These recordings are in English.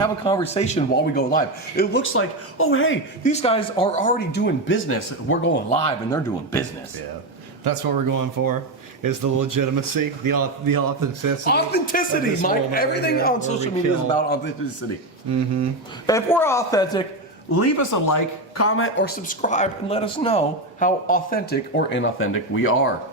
have a conversation while we go live. It looks like, oh hey, these guys are already doing business. We're going live and they're doing business. Yeah, that's what we're going for. Is the legitimacy, the authenticity. Authenticity, Mike. Everything on social media is about authenticity. Mm-hmm. If we're authentic, leave us a like, comment, or subscribe and let us know how authentic or inauthentic we are.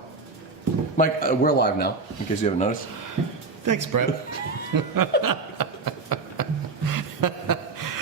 Mike, we're live now, in case you haven't noticed. Thanks, Brett.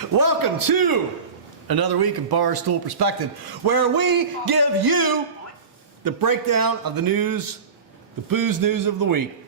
Welcome to another week of Barstool Perspective, where we give you the breakdown of the news, the booze news of the week.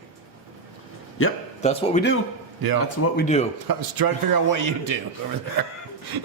Yep, that's what we do. Yeah, that's what we do. I was trying to figure out what you do over there.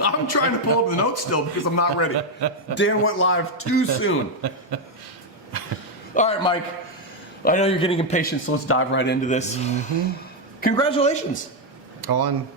I'm trying to pull up the notes still because I'm not ready. Dan went live too soon. All right, Mike. I know you're getting impatient, so let's dive right into this. Mm-hmm. Congratulations. On?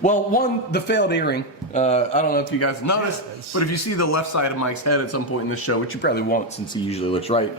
Well, one, the failed earring. I don't know if you guys noticed, but if you see the left side of Mike's head at some point in this show, which you probably won't since he usually looks right,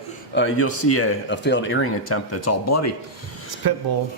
you'll see a failed earring attempt that's all bloody. It's Pitbull.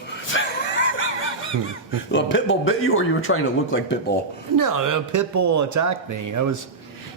Well, Pitbull bit you, or you were trying to look like Pitbull? No, Pitbull attacked me. I was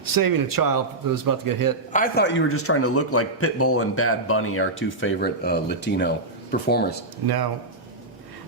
saving a child that was about to get hit. I thought you were just trying to look like Pitbull and Bad Bunny, our two favorite Latino performers. No.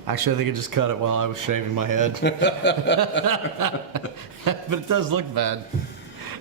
Actually, I think it just cut it while I was shaving my head. But it does look bad.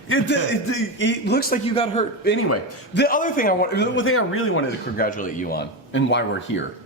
It looks like you got hurt. Anyway, the thing I really wanted to congratulate you on, and why we're here,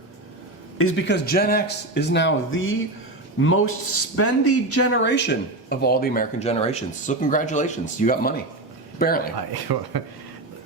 is because Gen X is now the most spendy generation of all the American generations. So congratulations, you got money, apparently.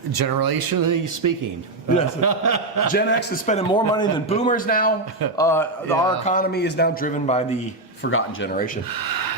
Generationally speaking. Yes. Gen X is spending more money than boomers now. Our economy is now driven by the forgotten generation.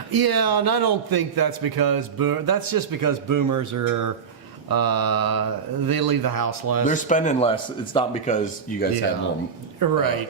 Yeah, and I don't think that's because that's just because boomers are they leave the house less. They're spending less. It's not because you guys have more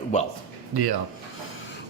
wealth. Yeah.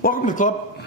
Welcome to the club.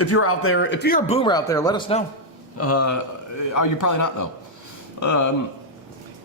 If you're out there, if you're a boomer out there, let us know. You're probably not though.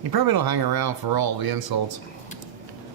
You probably don't hang around for all the insults.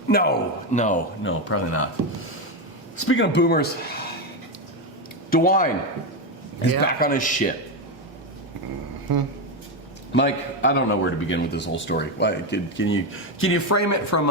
No, probably not. Speaking of boomers, DeWine is back on his shit. Mm-hmm. Mike, I don't know where to begin with this whole story. Can you frame it from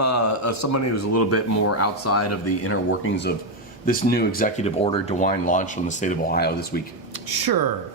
somebody who's a little bit more outside of the inner workings of this new executive order DeWine launched from the state of Ohio this week? Sure.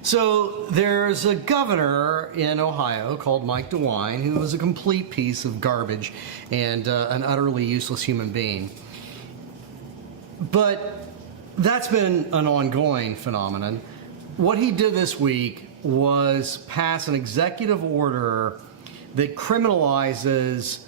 So there's a governor in Ohio called Mike DeWine who is a complete piece of garbage and an utterly useless human being. But that's been an ongoing phenomenon. What he did this week was pass an executive order that criminalizes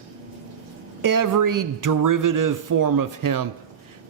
every derivative form of hemp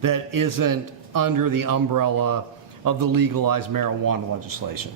that isn't under the umbrella of the legalized marijuana legislation.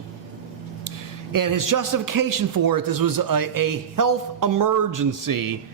And his justification for it, this was a health emergency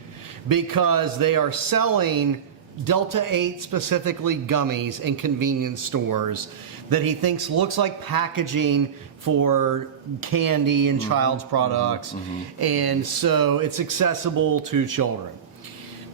because they are selling Delta 8 specifically gummies in convenience stores that he thinks looks like packaging for candy and child's products. And so it's accessible to children.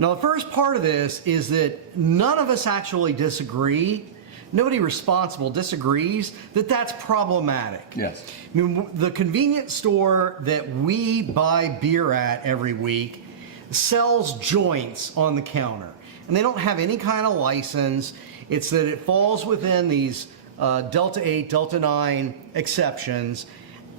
Now the first part of this is that none of us actually disagree. Nobody responsible disagrees that that's problematic. Yes. I mean, the convenience store that we buy beer at every week sells joints on the counter. And they don't have any kind of license. It's that it falls within these Delta 8, Delta 9 exceptions.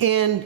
And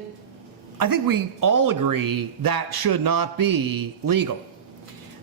I think we all agree that should not be legal.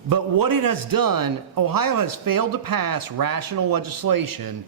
But what it has done, Ohio has failed to pass rational legislation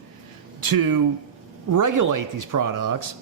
to regulate these products.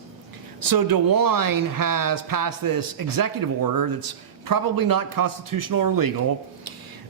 So DeWine has passed this executive order that's probably not constitutional or legal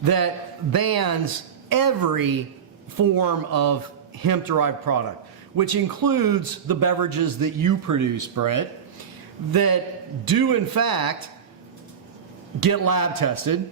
that bans every form of hemp-derived product, which includes the beverages that you produce, Brett, that do in fact get lab tested,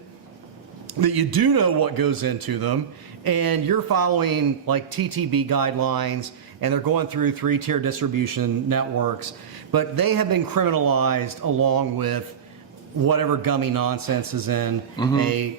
that you do know what goes into them, and you're following like TTB guidelines, and they're going through 3-tier distribution networks, but they have been criminalized along with whatever gummy nonsense is in a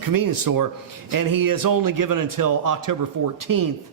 convenience store. And he is only given until October 14th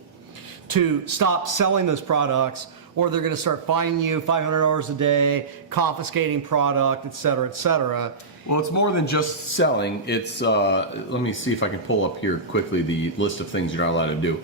to stop selling those products, or they're going to start fining you $500 a day, confiscating product, et cetera, et cetera. Well, it's more than just selling. It's, let me see if I can pull up here quickly the list of things you're not allowed to do.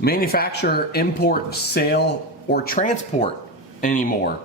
Manufacture, import, sale, or transport anymore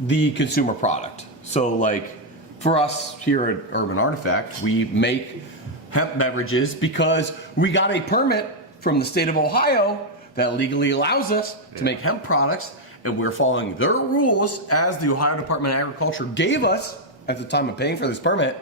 the consumer product. So like for us here at Urban Artifact, we make hemp beverages because we got a permit from the state of Ohio that legally allows us to make hemp products, and we're following their rules as the Ohio Department of Agriculture gave us at the time of paying for this permit.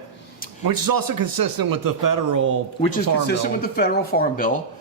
Which is also consistent with the federal Which is farm consistent bill. with the federal farm bill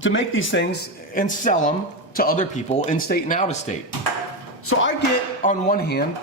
to make these things and sell them to other people in state and out of state. So I get, on one hand,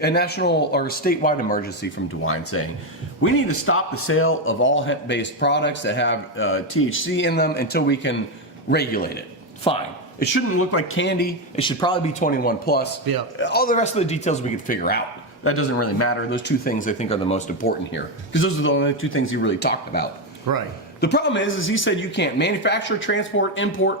a national or statewide emergency from DeWine saying, we need to stop the sale of all hemp-based products that have THC in them until we can regulate it. Fine. It shouldn't look like candy. It should probably be 21 plus. Yeah. All the rest of the details we can figure out. That doesn't really matter. Those two things I think are the most important here, because those are the only two things he really talked about. Right. The problem is he said you can't manufacture, transport, import,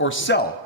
or sell.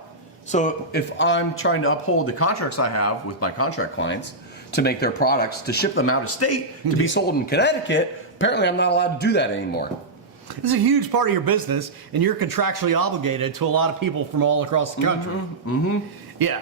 So if I'm trying to uphold the contracts I have with my contract clients to make their products, to ship them out of state, to be sold in Connecticut, apparently I'm not allowed to do that anymore. This is a huge part of your business, and you're contractually obligated to a lot of people from all across the country. Yeah.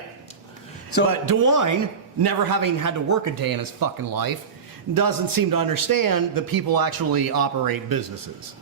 So, But DeWine, never having had to work a day in his fucking life, doesn't seem to understand that people actually operate businesses.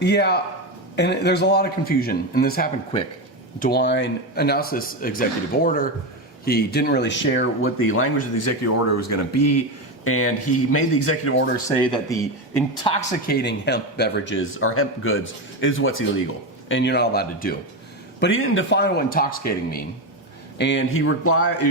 yeah, and there's a lot of confusion, and this happened quick. DeWine announced this executive order. He didn't really share what the language of the executive order was going to be, and he made the executive order say that the intoxicating hemp beverages or hemp goods is what's illegal, and you're not allowed to do. But he didn't define what intoxicating mean, and he relied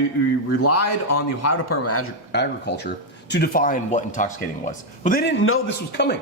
on the Ohio Department of Agriculture to define what intoxicating was. But they didn't know this was coming.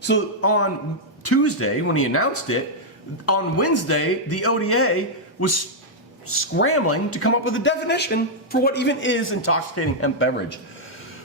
So on Tuesday, when he announced it, on Wednesday, the ODA was scrambling to come up with a definition for what even is intoxicating hemp beverage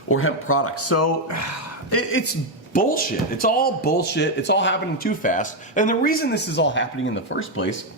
or hemp products. So it's bullshit. It's all bullshit. It's all happening too fast. And the reason this is all happening in the first place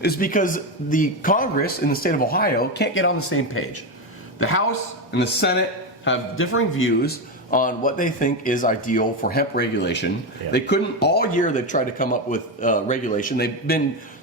is because the Congress in the state of Ohio can't get on the same page. The House and the Senate have differing views on what they think is ideal for hemp regulation. Yeah. They couldn't, all year they've tried to come up with regulation.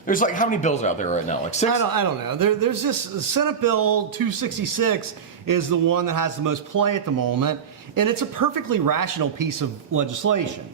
There's like, how many bills are out there right now? Like 6? I don't know. There's this Senate Bill 266 is the one that has the most play at the moment, and it's a perfectly rational piece of legislation.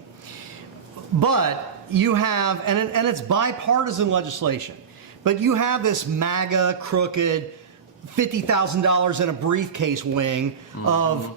But you have, and it's bipartisan legislation, but you have this MAGA-crooked $50,000 in a briefcase wing of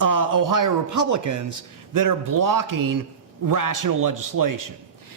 Ohio Republicans that are blocking rational legislation.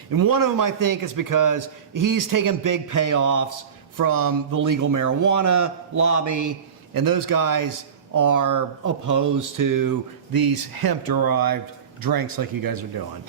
And one of them, I think, is because he's taken big payoffs from the legal marijuana lobby, and those guys are opposed to these hemp-derived drinks like you guys are doing.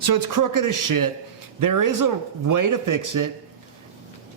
So it's crooked as shit. There is a way to fix it.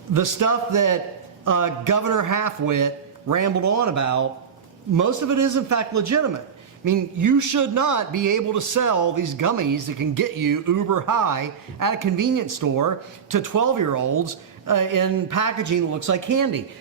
The stuff that Governor Halfwit rambled on about, most of it is in fact legitimate. I mean, you should not be able to sell these gummies that can get you uber high at a convenience store to 12-year-olds in packaging that looks like candy.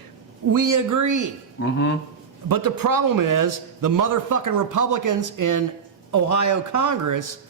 We agree. But the problem is the motherfucking Republicans in Ohio Congress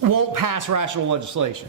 won't pass rational legislation.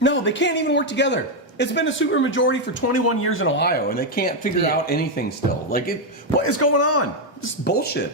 No, they can't even work together. It's been a supermajority for 21 years in Ohio, and they can't figure out anything still. Like, what is going on? This is bullshit.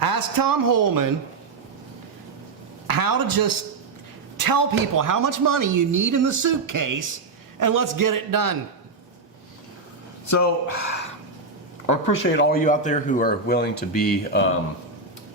Ask Tom Holman how to just tell people how much money you need in the suitcase, and let's get it done. So, I appreciate all you out there who are willing to be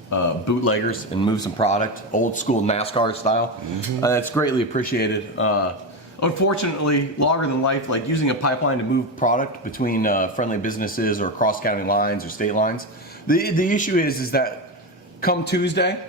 bootleggers and move some product, old school NASCAR style. That's greatly appreciated. Unfortunately, longer than life, like using a pipeline to move product between friendly businesses or cross county lines or state lines. The issue is that come Tuesday,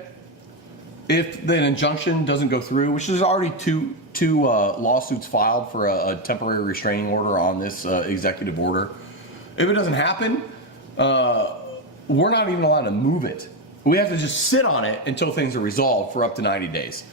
if the injunction doesn't go through, which there's already two lawsuits filed for a temporary restraining order on this executive order, if it doesn't happen, we're not even allowed to move it. We have to just sit on it until things are resolved for up to 90 days.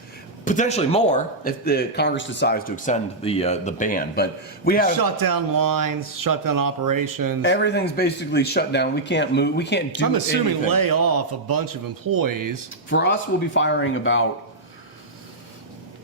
Potentially more if the Congress decides to extend the ban, but we have shut down lines, shut down operations. Everything's basically shut down. We can't move. We can't do. I'm assuming anything. lay off a bunch of employees. For us, we'll be firing about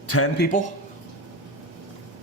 10 people,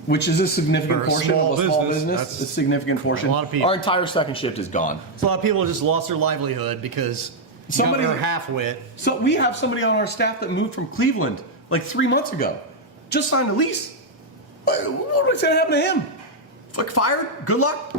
which is a significant For a portion small of a small business, business. that's A significant portion. a lot of people. Our entire second shift is gone. So a lot of people just lost their livelihood because Somebody- Governor half-wit. So we have somebody on our staff that moved from Cleveland like 3 months ago. Just signed a lease. What's going to happen to him? Like fired? Good luck.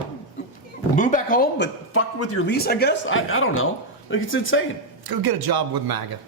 Move back home, but fuck with your lease, I guess? I don't know. Like, it's insane. Go get a job with MAGA.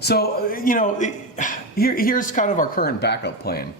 So, here's kind of our current backup plan.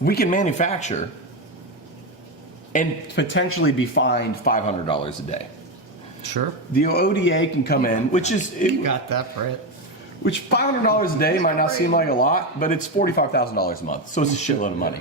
We can manufacture and potentially be fined $500 a day. Sure. The ODA can come in, which is... You got that, Brett. Which $500 a day might not seem like a lot, but it's $45,000 a month, so it's a shitload of money.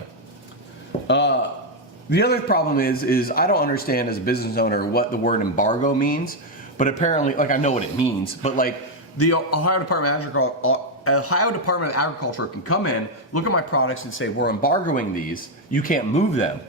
The other problem is I don't understand as a business owner what the word embargo means, but apparently, like I know what it means, but like the Ohio Department of Agriculture can come in, look at my products and say, we're embargoing these, you can't move them.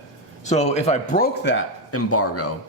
So if I broke that embargo,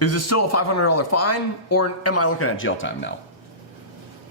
is it still a $500 fine, or am I looking at jail time now?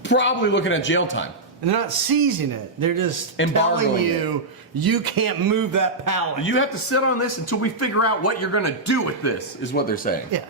Probably looking at jail time. And they're not seizing it. They're just Embargoing telling you you can't move that pallet. You have to sit on this until we figure out what you're going to do with this, is what they're saying. Yeah.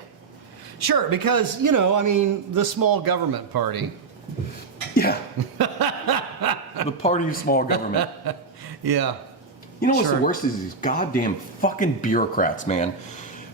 Sure, because, the small government party. Yeah. The party of small government. Yeah. You know what's Sure. the worst is these goddamn fucking bureaucrats, man.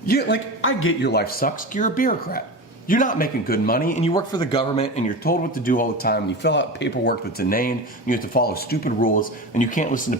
I get your life sucks. You're a bureaucrat. You're not making good money, and you work for the government, and you're told what to do all the time, and you fill out paperwork that's inane, and you have to follow stupid rules, and you can't listen to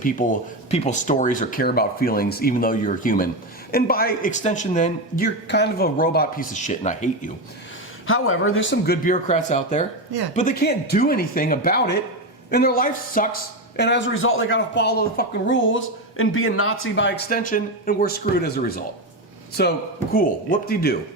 people's stories or care about feelings, even though you're a human. And by extension, then, you're kind of a robot piece of shit, and I hate you. However, there's some good bureaucrats out there, Yeah. but they can't do anything about it, and their life sucks, and as a result, they gotta follow the fucking rules and be a Nazi by extension, and we're screwed as a result. So, cool. Whoop-de-doo.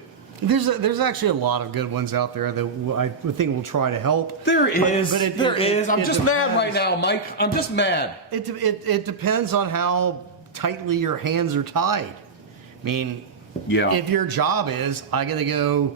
There's actually a lot of good ones out there that I would think will try to help. There is. But There is. I'm just mad depends. right now, Mike. I'm just mad. It depends on how tightly your hands are tied. I mean, Yeah. if your job is, I got to go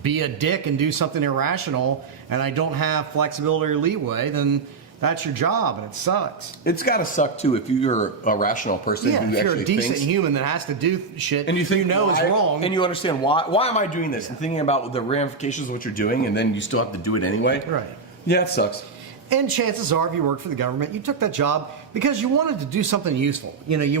be a dick and do something irrational, and I don't have flexibility or leeway, then that's your job, and it sucks. It's got to suck too if you're a rational person Yeah, who if you're actually a decent thinks. human that has to do shit And you think know is why- wrong. and you understand why am I doing this, and thinking about the ramifications of what you're doing, and then you still have to do it anyway. Right. Yeah, it sucks. And chances are, if you work for the government, you took that job because you wanted to do something useful. You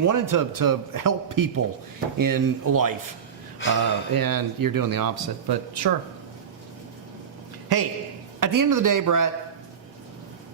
wanted to help people in life, and you're doing the opposite. But sure. Hey, at the end of the day, Brett,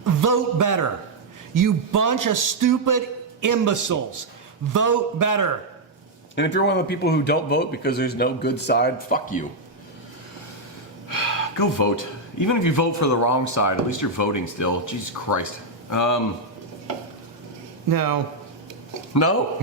vote better. You bunch of stupid imbeciles. Vote better. And if you're one of the people who don't vote because there's no good side, fuck you. Go vote. Even if you vote for the wrong side, at least you're voting still. Jesus Christ. No. No? No.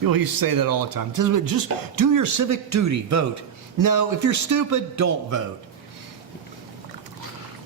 People used to say that all the time. Just do your civic duty, vote. No, if you're stupid, don't vote.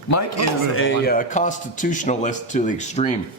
Mike is a constitutionalist to the extreme.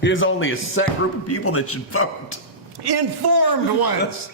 He has only a set group of people that should vote. Informed ones.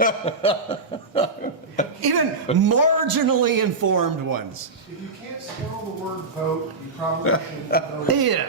Even marginally informed ones. If you can't spell the word vote, you probably shouldn't vote. Yeah.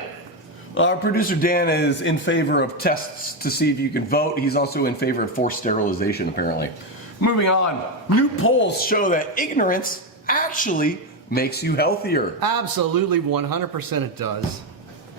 Our producer Dan is in favor of tests to see if you can vote. He's also in favor of forced sterilization, apparently. Moving on. New polls show that ignorance actually makes you healthier. Absolutely, 100% it does.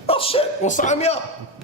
Oh, shit. Well, sign me up.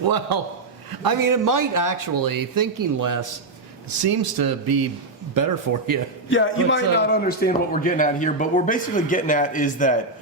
Well, I mean, it might actually. Thinking less seems to be better for you. Yeah, you But, might not understand what we're getting at here, but we're basically getting at is that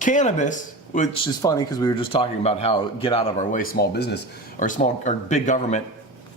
cannabis, which is funny because we were just talking about how get out of our way small business or big government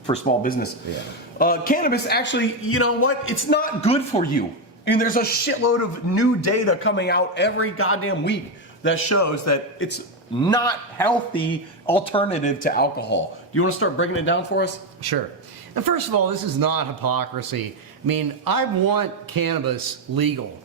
for small business. Yeah. Cannabis actually, you know what? It's not good for you. And there's a shitload of new data coming out every goddamn week that shows that it's not healthy alternative to alcohol. Do you want to start breaking it down for us? Sure. And first of all, this is not hypocrisy. I mean, I want cannabis legal,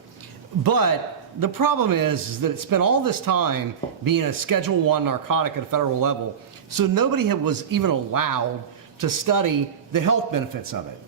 but the problem is that it spent all this time being a Schedule 1 narcotic at a federal level, so nobody was even allowed to study the health benefits of it.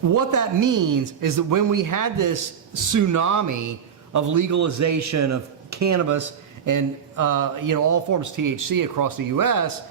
What that means is that when we had this tsunami of legalization of cannabis and all forms of THC across the U.S.,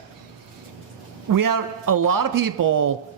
we had a lot of people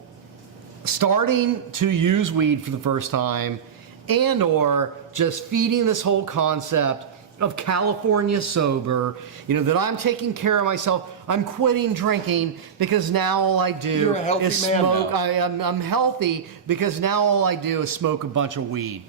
starting to use weed for the first time, and or just feeding this whole concept of California sober, that I'm taking care of myself. I'm quitting drinking because now all I do You're a healthy is man smoke. now. I'm healthy because now all I do is smoke a bunch of weed.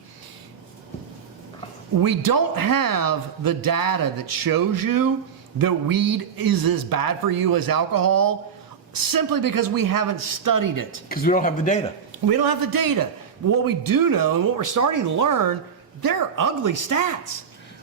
We don't have the data that shows you that weed is as bad for you as alcohol, simply because we haven't studied it. Because we don't have the data. We don't have the data. What we do know, and what we're starting to learn, they're ugly stats.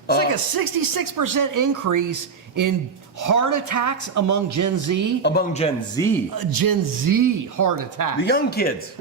It's like a 66% increase in heart attacks among Gen Z. Among Gen Z. Gen Z heart attacks. The young kids.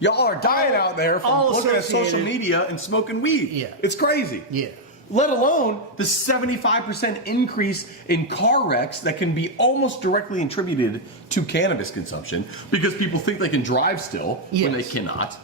Y'all are dying out there from all looking at social associated. media and smoking weed. Yeah. It's crazy. Yeah. Let alone the 75% increase in car wrecks that can be almost directly attributed to cannabis consumption because people think they can drive still when they Yes. cannot.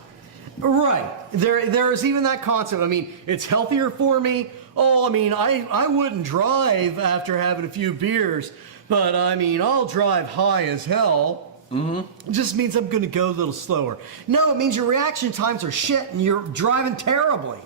Right. There is even that concept. I mean, it's healthier for me. Oh, I mean, I wouldn't drive after having a few beers, but I mean, I'll drive high as hell. It just means I'm going to go a little slower. No, it means your reaction times are shit and you're driving terribly.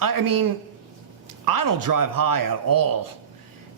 I mean, I don't drive high at all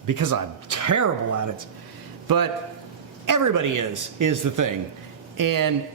because I'm terrible at it. But everybody is the thing. And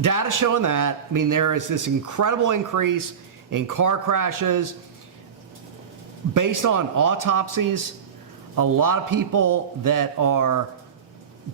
data showing that, I mean, there is this incredible increase in car crashes. Based on autopsies, a lot of people that are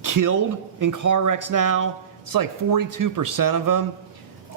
killed in car wrecks now, it's like 42% of them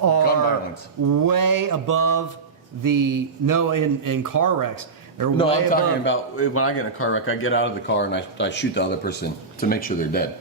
Gun are violence. way above in car wrecks. They're No, way I'm talking above. about when I get in a car wreck, I get out of the car and I shoot the other person to make sure they're dead.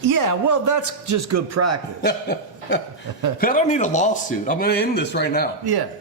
Yeah, well, that's just good practice. I don't need a lawsuit. I'm going to end this right now. Yeah.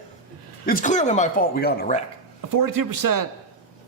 It's clearly my fault we got in a wreck. 42%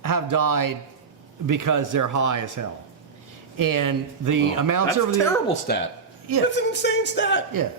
have died because they're high as hell. And the amounts That's over a the terrible stat. Yeah. That's an insane stat. Yeah.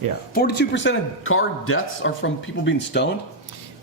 Yeah. 42% of car deaths are from people being stoned?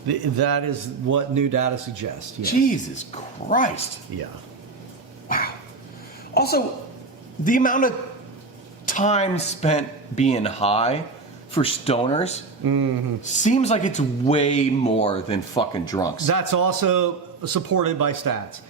That is what new data suggests. Yes. Jesus Christ. Yeah. Wow. Also, the amount of time spent being high for stoners seems like it's way more than fucking drunks. That's also supported by stats.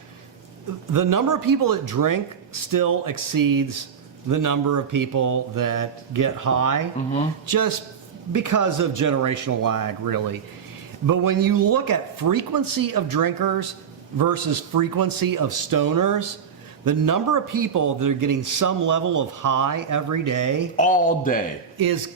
The number of people that drink still exceeds the number of people that get high, just because of generational lag, really. But when you look at frequency of drinkers versus frequency of stoners, the number of people that are getting some level of high every day All day. is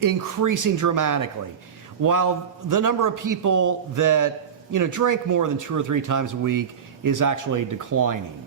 increasing dramatically, while the number of people that drink more than 2 or 3 times a week is actually declining.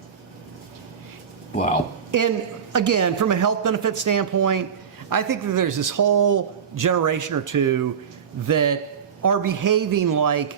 Wow. And again, from a health benefit standpoint, I think that there's this whole generation or two that are behaving like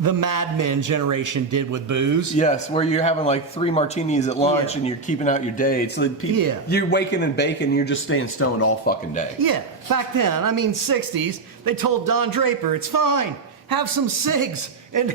the Mad Men generation did with booze. Yes, where you're having like 3 martinis at lunch Yeah. and you're keeping out your day. It's like people, Yeah. you're waking and baking, you're just staying stoned all fucking day. Yeah, back then, 60s, they told Don Draper, it's fine, have some cigs and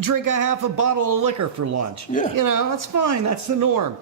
drink a half a bottle of liquor for lunch. Yeah. That's fine, that's the norm.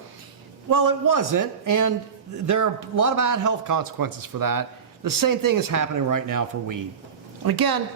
Well, it wasn't, and there are a lot of bad health consequences for that. The same thing is happening right now for weed. And again,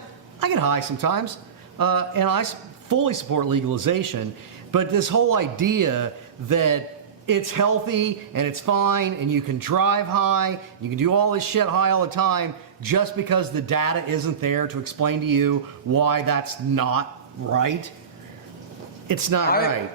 I get high sometimes, and I fully support legalization, but this whole idea that it's healthy and it's fine and you can drive high, you can do all this shit high all the time, just because the data isn't there to explain to you why that's not right. It's not right.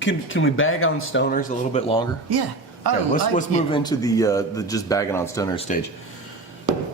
Can we bag on stoners a little bit longer? Yeah. Okay, let's move into the just bagging on stoners stage.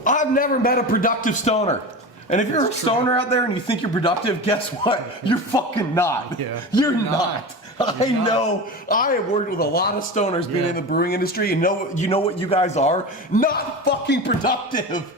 I've never met a productive stoner. And if you're a stoner out there and you think you're productive, guess what? You're fucking not. Yeah. You're not. I know. I have worked with a lot of stoners being in the brewing industry, and you know what you guys are? Not fucking productive.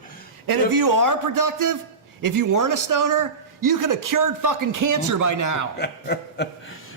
And if you are productive, if you weren't a stoner, you could have cured fucking cancer by now.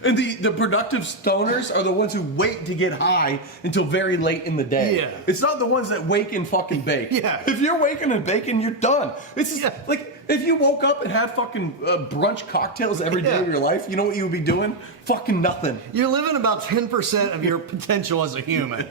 And the productive stoners are the ones who wait to get high until very late in the day. Yeah. It's not the ones that wake and fucking bake. Yeah. If you're waking and baking, you're done. It's just, like, if you woke up and had fucking brunch cocktails every day of your life, you know what you would be doing? Fucking nothing. You're living about 10% of your potential as a human.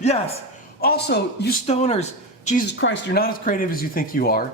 Yes. Also, you stoners, Jesus Christ, you're not as creative as you think you are.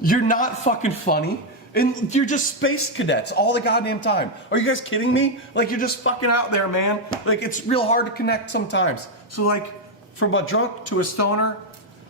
You're not fucking funny. And you're just space cadets all the goddamn time. Are you guys kidding me? Like, you're just fucking out there, man. Like, it's real hard to connect sometimes. So, like, from a drunk to a stoner,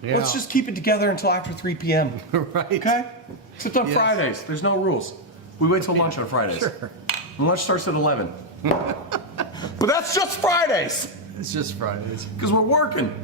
let's just keep it together until after 3 p.m. Right. Okay? Except on Fridays. There's no rules. We wait till lunch on Fridays. Sure. And lunch starts at 11. But that's just Fridays. It's just Fridays. Because we're working.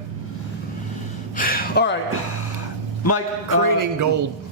All right. Mike. Creating gold.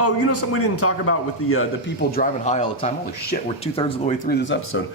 Oh, you know something we didn't talk about with the people driving high all the time? Holy shit, we're 2/3 of the way through this episode.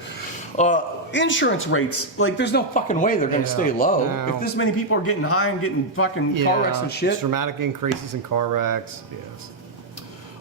Insurance rates, like, there's no fucking way they're going to stay low. No. If this many people are getting high and getting fucking car wrecks and shit. Dramatic increases in car wrecks. Yes.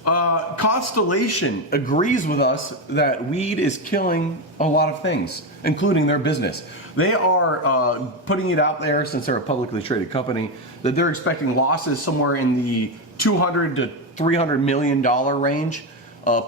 Constellation agrees with us that weed is killing a lot of things, including their business. They are putting it out there, since they're a publicly traded company, that they're expecting losses somewhere in the $200 to $300 million range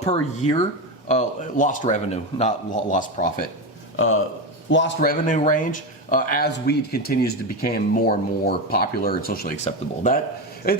per year. Lost revenue, not lost profit. Lost revenue range as weed continues to become more and more popular and socially acceptable. That if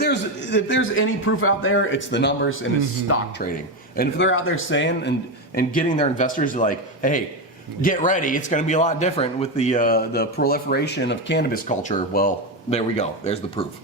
there's any proof out there, it's the numbers and it's stock trading. And if they're out there saying and getting their investors to, like, hey, get ready, it's going to be a lot different with the proliferation of cannabis culture. Well, there we go. There's the proof.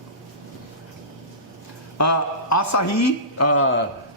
Asahi,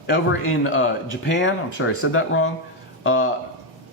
over in Japan, I'm sorry I said that wrong,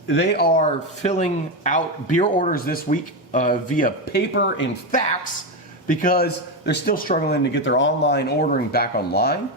they are filling out beer orders this week via paper and fax because they're still struggling to get their online ordering back online.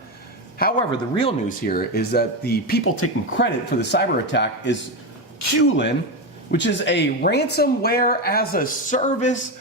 However, the real news here is that the people taking credit for the cyber attack is Qlin, which is a ransomware as a service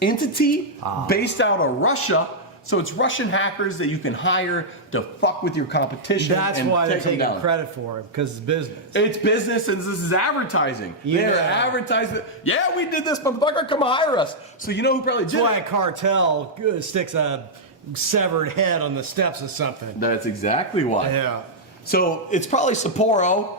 entity based out of Russia. So it's Russian hackers that you can hire to fuck with your competition. That's and why they're take them taking down. credit for it, because it's business. It's business, and this is advertising. Yeah. They're advertising. Yeah, we did this, motherfucker. Come hire us. So you know who probably did That's why a it? cartel sticks a severed head on the steps of something. That's exactly why. Yeah. So it's probably Sapporo.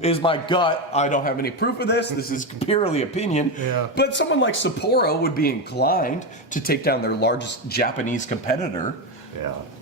Is my gut. I don't have any proof of this. This is purely opinion. Yeah. But someone like Sapporo would be inclined to take down their largest Japanese competitor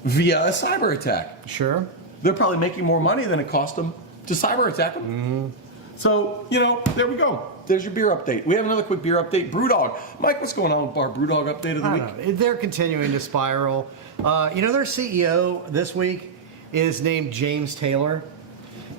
via a cyber attack. Sure. They're probably making more money than it cost them to cyber attack them. So, you know, there we go. There's your beer update. We have another quick beer update. Brewdog. Mike, what's going on with our Brewdog update of the week? They're continuing to spiral. You know, their CEO this week is named James Taylor.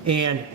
And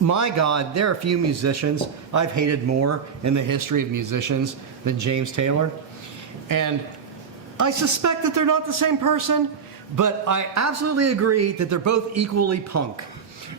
my God, there are a few musicians I've hated more in the history of musicians than James Taylor. And I suspect that they're not the same person, but I absolutely agree that they're both equally punk.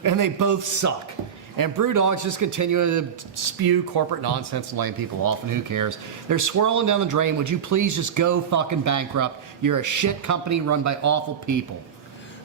And they both suck. And Brewdog's just continuing to spew corporate nonsense and laying people off, and who cares? They're swirling down the drain. Would you please just go fucking bankrupt? You're a shit company run by awful people.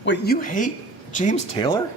Wait, you hate James Taylor?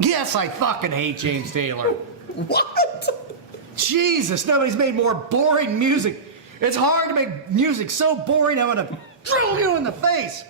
Yes, I fucking hate James Taylor. What? Jesus, nobody's made more boring music. It's hard to make music so boring I'm gonna drill you in the face.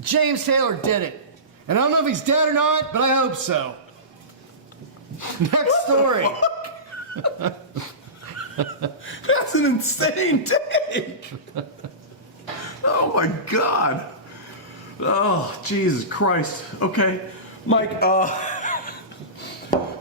James Taylor did it. And I don't know if he's dead or not, but I hope so. Next story. That's an insane take. Oh my God. Oh, Jesus Christ. Okay, Mike,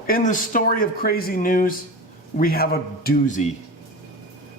in the story of crazy news, we have a doozy.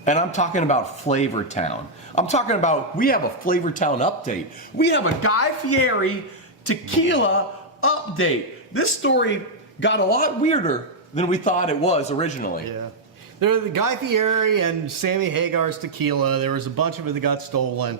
And I'm talking about Flavor Town. I'm talking about, we have a Flavor Town update. We have a Guy Fieri Tequila update. This story got a lot weirder than we thought it was originally. Yeah. There were the Guy Fieri and Sammy Hagar's tequila. There was a bunch of it that got stolen.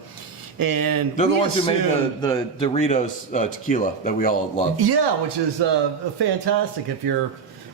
And They're the we ones who made assume- the Doritos tequila that we all love. Yeah, which is fantastic if you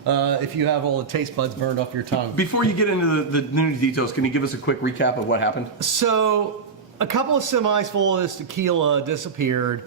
have all the taste buds burned off your tongue. Before you get into the new details, can you give us a quick recap of what happened? So, a couple of semis full of this tequila disappeared.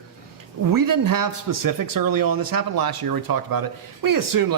We didn't have specifics early on. This happened last year. We talked about it. We assumed,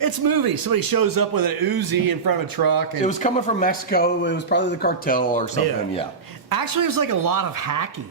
it's a movie. Somebody shows up with an Uzi in front of a truck. And It was coming from Mexico. It was probably the cartel or something. Yeah. Actually, it was like a lot of hacking.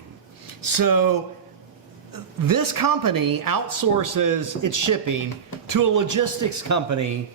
So, this company outsources its shipping to a logistics company,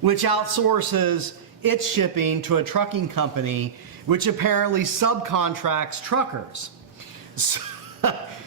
which outsources its shipping to a trucking company, which apparently subcontracts truckers.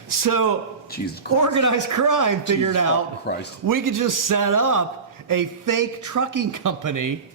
So Jesus Christ. organized crime figured Jesus out fucking Christ. we could just set up a fake trucking company,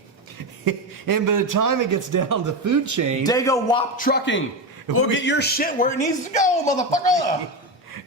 and by the time it gets down the food chain, Dago Wop Trucking. We'll get your shit where it needs to go, motherfucker.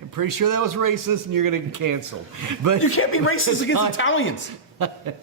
I'm pretty sure that was racist, and you're going to get canceled. But You can't be racist against Italians. The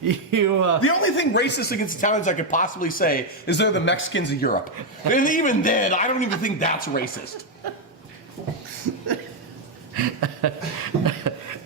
only thing racist against Italians I could possibly say is they're the Mexicans of Europe. And even then, I don't even think that's racist.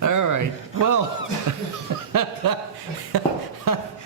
All right. Well,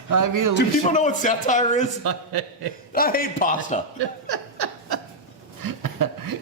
I mean, at Do least people know what satire is? I hate pasta.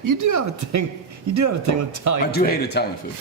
you do have a thing. You do have a thing with Italian. I do hate Italian food.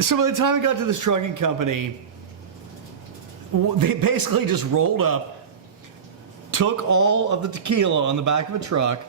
So by the time we got to this trucking company, they basically just rolled up, took all of the tequila on the back of a truck,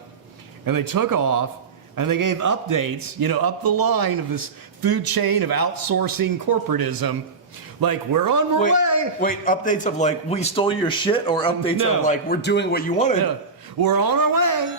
and they took off, and they gave updates, up the line of this food chain of outsourcing corporatism. Like, we're on our way. Wait, updates of like, we stole your shit, or updates No. of like, we're doing what you wanted? Yeah, we're on our way.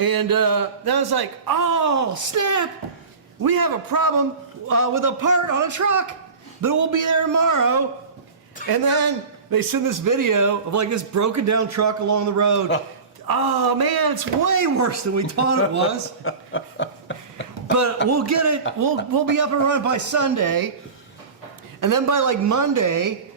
And then I was like, oh, snap. We have a problem with a part on a truck that will be there tomorrow. And then they send this video of like this broken down truck along the road. Oh man, it's way worse than we thought it was. But we'll get it. We'll be up and running by Sunday. And then by like Monday,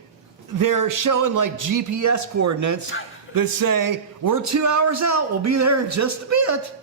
they're showing like GPS coordinates that say, we're 2 hours out. We'll be there in just a bit.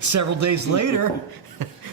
Several days later,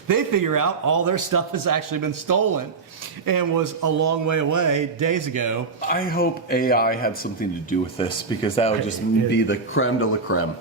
they figure out all their stuff has actually been stolen and was a long way away days ago. I hope AI had something to do with this, because that would just be the creme de la creme.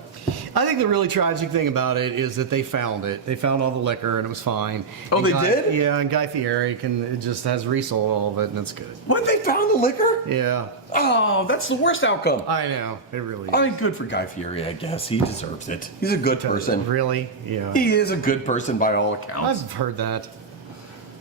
I think the really tragic thing about it is that they found it. They found all the liquor and it was fine. Oh, And they Guy- did? Yeah, and Guy Fieri it just has resold all of it and it's good. What, they found the liquor? Yeah, Oh, that's the worst outcome. I know. It really is. I mean, good for Guy Fieri, I guess. He deserves it. He's a good person. Really? Yeah. He is a good person by all accounts. I've heard that.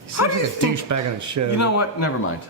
He How seems do like you a think- douchebag on a show. You know what? Never mind.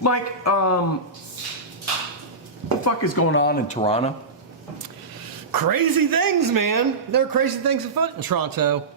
Mike, what the fuck is going on in Toronto? Crazy things, man. There are crazy things afoot in Toronto.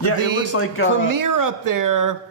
Yeah, The it looks like premier up there.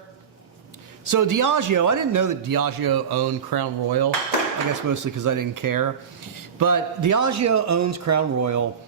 So Diageo, I didn't know that Diageo owned Crown Royal. I guess mostly because I didn't care. But Diageo owns Crown Royal,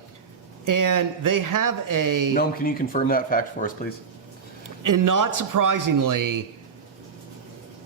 and they have a. Noam, can you confirm that fact for us, please? And not surprisingly,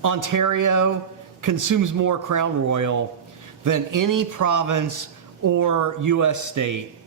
Ontario consumes more Crown Royal than any province or U.S. state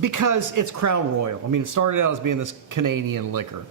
because it's Crown Royal. I mean, it started out as being this Canadian liquor.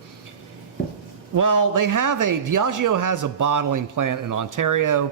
Well, Diageo has a bottling plant in Ontario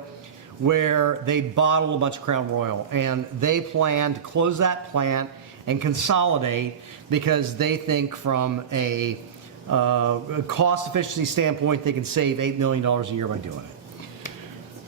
where they bottle a bunch of Crown Royal, and they plan to close that plant and consolidate because they think from a cost efficiency standpoint they can save $8 million a year by doing it.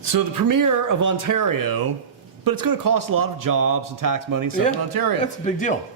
So the premier of Ontario, but it's going to cost a lot of jobs and tax money and stuff in Ontario. That's a big deal.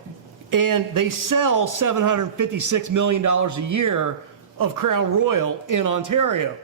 And they sell $756 million a year of Crown Royal in Ontario.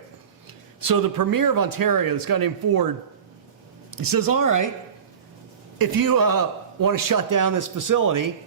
So the premier of Ontario, this guy named Ford, he says, all right, if you want to shut down this facility.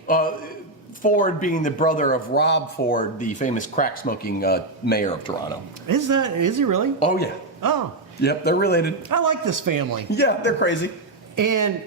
Ford being the brother of Rob Ford, the famous crack-smoking mayor of Toronto. Is he really? Oh, yeah. Oh, Yep, they're related. I like this family. Yeah, they're crazy. And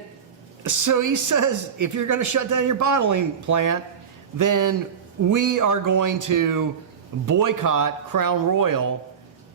so he says, if you're going to shut down your bottling plant, then we are going to boycott Crown Royal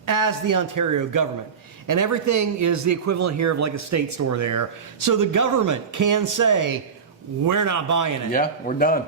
as the Ontario government. and everything is the equivalent here of like a state store there. So the government can say, we're not buying it. Yeah, we're done.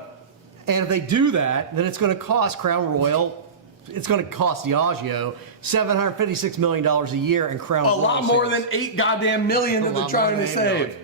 And if they do that, then it's going to cost Crown Royal, it's going to cost Diageo $756 million a year in Crown Royal A lot more sales. than 8 goddamn million that they're trying to save.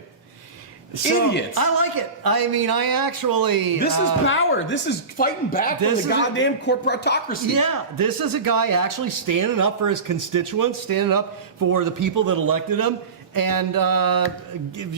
So, Idiots. I like it. I mean, I actually... This is power. This is fighting back from this the is a- goddamn corporatocracy. Yeah, this is a guy actually standing up for his constituents, standing up for the people that elected him, and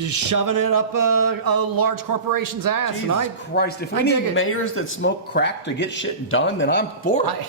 shoving it up a large corporation's ass. Jesus and Christ, if we I dig need it. mayors that smoke crack to get shit done, then I'm for it.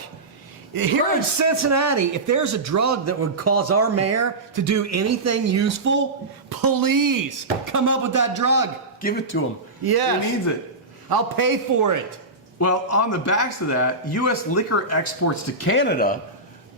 Here in Cincinnati, if there's a drug that would cause our mayor to do anything useful, please come up with that drug. Give it to him. Yes. He needs it. I'll pay for it. Well, on the backs of that, U.S. liquor exports to Canada,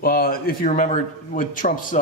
if you remember with Trump's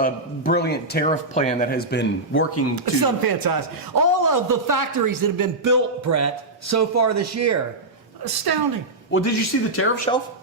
brilliant tariff plan that has been working to... It's done fantastic. All of the factories that have been built, Brett, so far this year, astounding. Well, did you see the tariff shelf?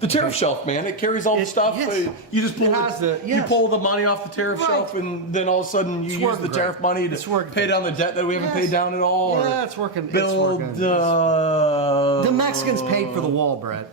The tariff shelf, man, it carries all the stuff. yes. You just pull It has the- you yes. pull the money off the tariff Right. shelf, and then all of a sudden you It's use working the tariff great. money It's to working pay down the debt that we haven't Yes. paid down at all. Yeah, or it's working. It's Build. working. The Mexicans paid for the wall, Brett.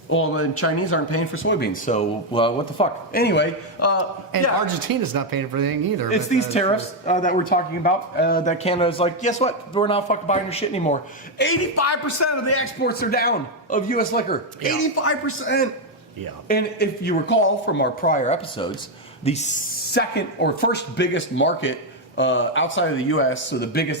Well, the Chinese aren't paying for soybeans, so what the fuck? Anyway, And yeah. Argentina's not paying for anything either. It's but, these tariffs that we're talking about that Canada's like, guess what? We're not fucking buying your shit anymore. 85% of the exports are down of U.S. liquor. Yeah. 85%. Yeah. And if you recall from our prior episodes, the second or first biggest market outside of the U.S., so the biggest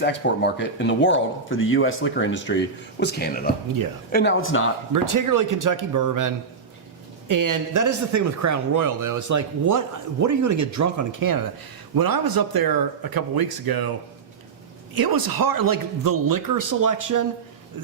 export market in the world for the U.S. liquor industry was Canada. Yeah. And now it's not. Particularly Kentucky bourbon. And that is the thing with Crown Royal, though. It's like, what are you going to get drunk on in Canada? When I was up there a couple weeks ago, it was hard. Like, the liquor selection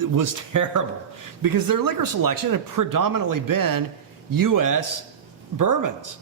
was terrible because their liquor selection had predominantly been U.S. bourbons.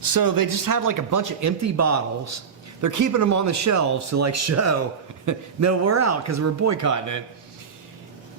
So they just had like a bunch of empty bottles. They're keeping them on the shelves to like show, no, we're out because we're boycotting it.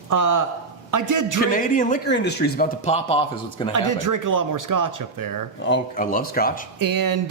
I did drink. Canadian liquor industry is about to pop off is what's going to happen. I did drink a lot more scotch up there. Oh, I love scotch. And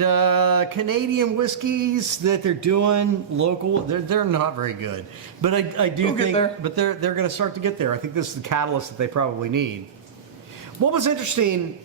Canadian whiskeys that they're doing local, they're not very good. But I do We'll get think, there. but they're going to start to get there. I think this is the catalyst that they probably need. What was interesting,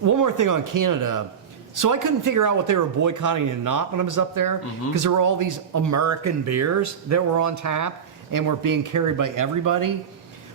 one more thing on Canada. So I couldn't figure out what they were boycotting and not when I was up there because there were all these American beers that were on tap and were being carried by everybody.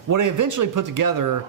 What I eventually put together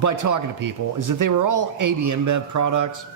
by talking to people is that they were all AB InBev products.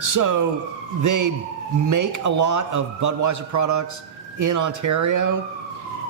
So they make a lot of Budweiser products in Ontario,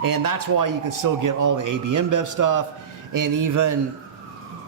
and that's why you can still get all the AB InBev stuff and even,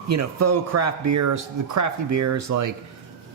you know, faux craft beers, the crafty beers like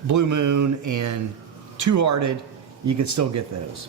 Blue Moon and Two Hearted, you can still get those.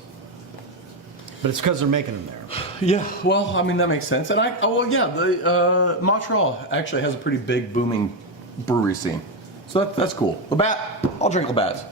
But it's because they're making them there. Yeah, well, I mean, that makes sense. And the Montreal actually has a pretty big, booming brewery scene. So that's cool. Labatt, I'll drink Labatt's.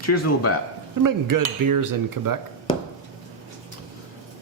Cheers to Labatt. They're making good beers in Quebec.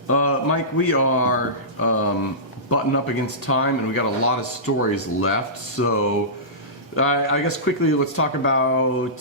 Mike, we are buttoned up against time, and we got a lot of stories left. So I guess quickly, let's talk about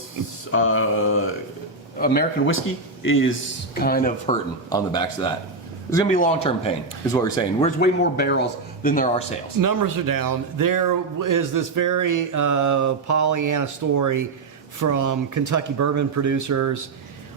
American whiskey is kind of hurting on the backs of that. There's going to be long-term pain, is what we're saying. There's way more barrels than there are sales. Numbers are down. There is this very Pollyanna story from Kentucky bourbon producers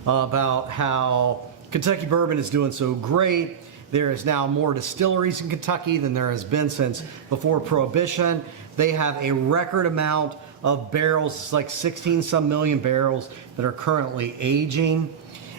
about how Kentucky bourbon is doing so great. There is now more distilleries in Kentucky than there has been since before Prohibition. They have a record amount of barrels. It's like 16-some million barrels that are currently aging.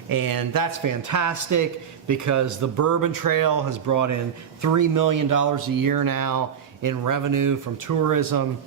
And that's fantastic because the Bourbon Trail has brought in $3 million a year now in revenue from tourism.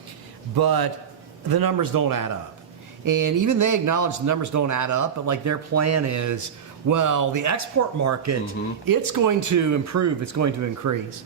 But the numbers don't add up. And even they acknowledge the numbers don't add up, but like their plan is, well, the export market, it's going to improve, it's going to increase.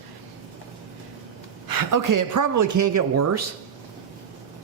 Okay, it probably can't get worse,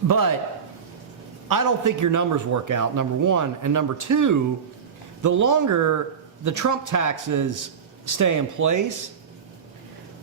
but I don't think your numbers work out, number one. And number two, the longer the Trump taxes stay in place,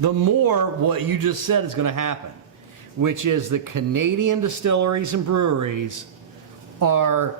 the more what you just said is going to happen, which is the Canadian distilleries and breweries are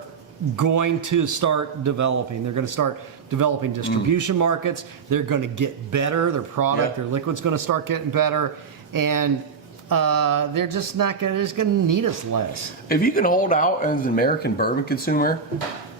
going to start developing. They're going to start developing distribution markets. They're going to get better. Their product, their liquid's going to start getting better, and they're just not going to. They're just going to need us less. If you can hold out as an American bourbon consumer,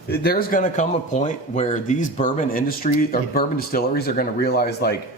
there's going to come a point where these bourbon industry or bourbon distilleries are going to realize, like,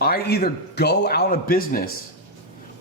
I either go out of business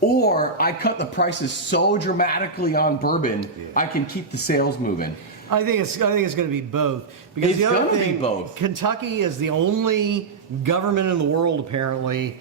or I cut the prices so dramatically on bourbon, I can keep the sales moving. I think it's going to be both. Because It's the other gonna be thing, both. Kentucky is the only government in the world apparently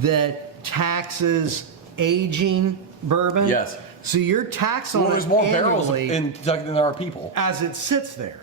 that taxes aging bourbon. Yes. So your tax on There's it more barrels annually in Kentucky than there are people. as it sits there.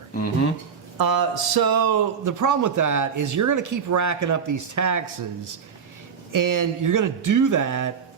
So the problem with that is you're going to keep racking up these taxes, and you're going to do that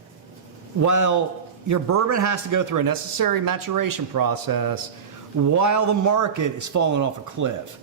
while your bourbon has to go through a necessary maturation process while the market is falling off a cliff.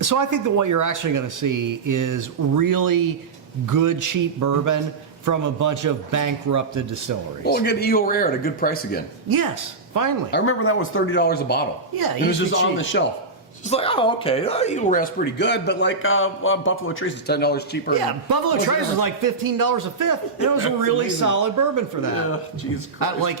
So I think that what you're actually going to see is really good, cheap bourbon from a bunch of bankrupted distilleries. Well, get Eagle Rare at a good price again. Yes, finally. I remember that was $30 a bottle. Yeah, it was used to just be on cheap. the shelf. It's just like, oh, okay, Eagle Rare's pretty good, but like Buffalo Trace is $10 cheaper. Yeah, than- Buffalo Trace was like $15 a fifth. It was a really solid bourbon for that. Yeah, Jesus Christ. At like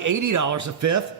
$80 a fifth,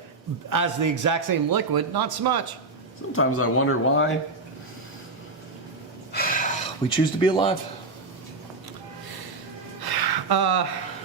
as the exact same liquid, not so much. Sometimes I wonder why we choose to be alive.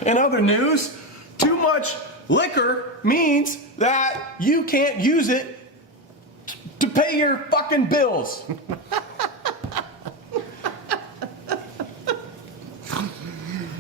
In other news, too much liquor means that you can't use it to pay your fucking bills.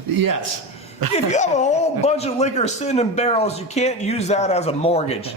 Yes. If you have a whole bunch of liquor sitting in barrels, you can't use that as a mortgage.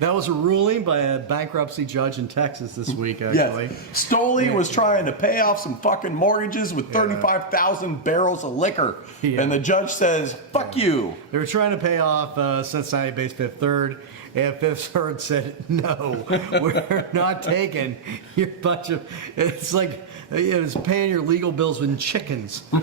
That was a ruling by a bankruptcy judge in Texas this week, actually. Yes. Stoley was trying to pay off some fucking mortgages with 35,000 barrels of liquor. Yeah. And the judge says, fuck you. They were trying to pay off Cincinnati-based Fifth Third, and Fifth Third said, no, we're not taking your bunch of... It's like it was paying your legal bills with chickens. We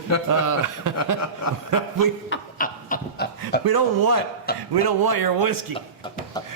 don't want your whiskey.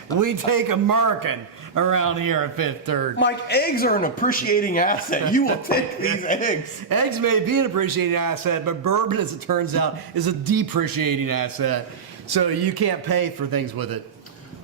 We take American around here at Fifth Third. Mike, eggs are an appreciating asset. You will take these eggs. Eggs may be an appreciating asset, but bourbon, as it turns out, is a depreciating asset. So you can't pay for things with it.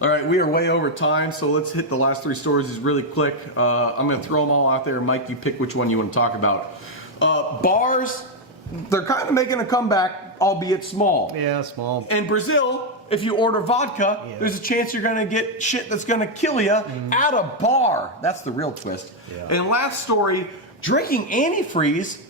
All right, we are way over time, so let's hit the last three stories really quick. I'm going to throw them all out there. Mike, you pick which one you want to talk about. Bars, they're kind of making a comeback, albeit small. Yeah, small. In Brazil, if you order vodka, there's a chance you're going to get shit that's going to kill you at a bar. That's the real twist. Yeah. And last story, drinking antifreeze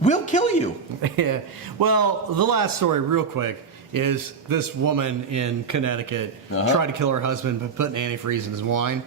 will kill you. Yeah. Well, the last story, real quick, is this woman in Connecticut tried to kill her husband by putting antifreeze in his wine,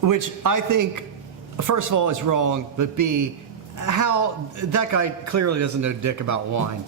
which I think, first of all, is wrong, but B, how that guy clearly doesn't know dick about wine.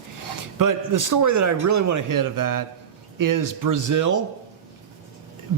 But the story that I really want to hit of that is Brazil,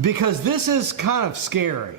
because this is kind of scary.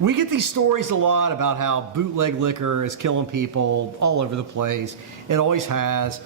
We get these stories a lot about how bootleg liquor is killing people all over the place. It always has.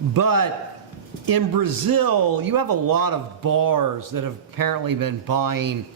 But in Brazil, you have a lot of bars that have apparently been buying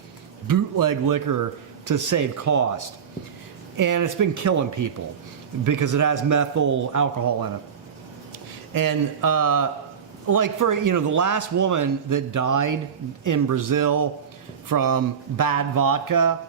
bootleg liquor to save cost. And it's been killing people because it has methyl alcohol in it. And like for, the last woman that died in Brazil from bad vodka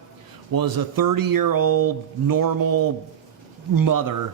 was a 30-year-old normal mother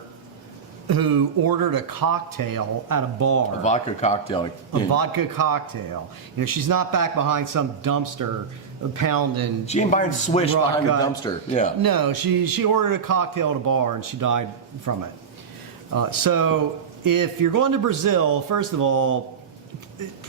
who ordered a cocktail at a bar. A vodka cocktail. A vodka cocktail. She's not back behind some dumpster pounding. She ain't buying Swish rock behind the gut. dumpster. Yeah. No, she ordered a cocktail at a bar and she died from it. So if you're going to Brazil, first of all,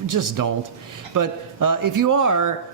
just don't. But if you are,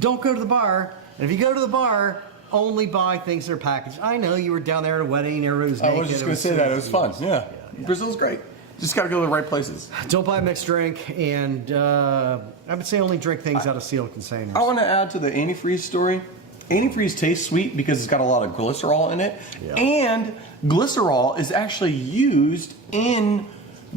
don't go to the bar. And if you go to the bar, only buy things that are packaged. I know you were down there at a wedding, everybody was naked. I was just going to say that. It was fun. Yeah. Brazil's great. Just got to go to the right places. Don't buy a mixed drink, and I would say only drink things out of sealed containers. I want to add to the antifreeze story. Antifreeze tastes sweet because it's got a lot of glycerol in it. Yeah. And glycerol is actually used in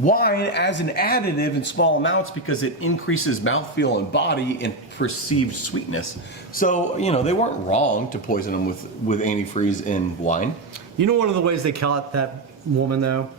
wine as an additive in small amounts because it increases mouthfeel and body and perceived sweetness. So, they weren't wrong to poison them with antifreeze in wine. You know, one of the ways they caught that woman, though?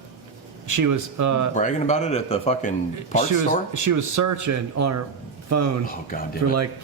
She was Bragging about it at the fucking parts store? She was searching on her phone for like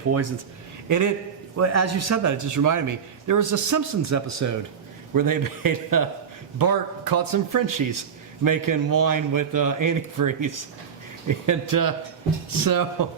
poisons. And as you said that, it just reminded me. There was a Simpsons episode where they made Bart caught some Frenchies making wine with antifreeze. And so,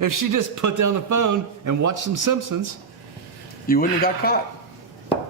if she just put down the phone and watched some Simpsons, you wouldn't have got caught.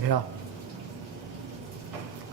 Yeah.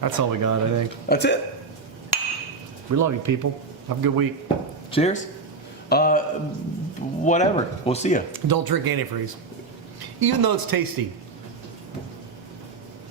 That's all we got, I think. That's it. We love you, people. Have a good week. Cheers. Whatever. We'll see you. Don't drink antifreeze. Even though it's tasty.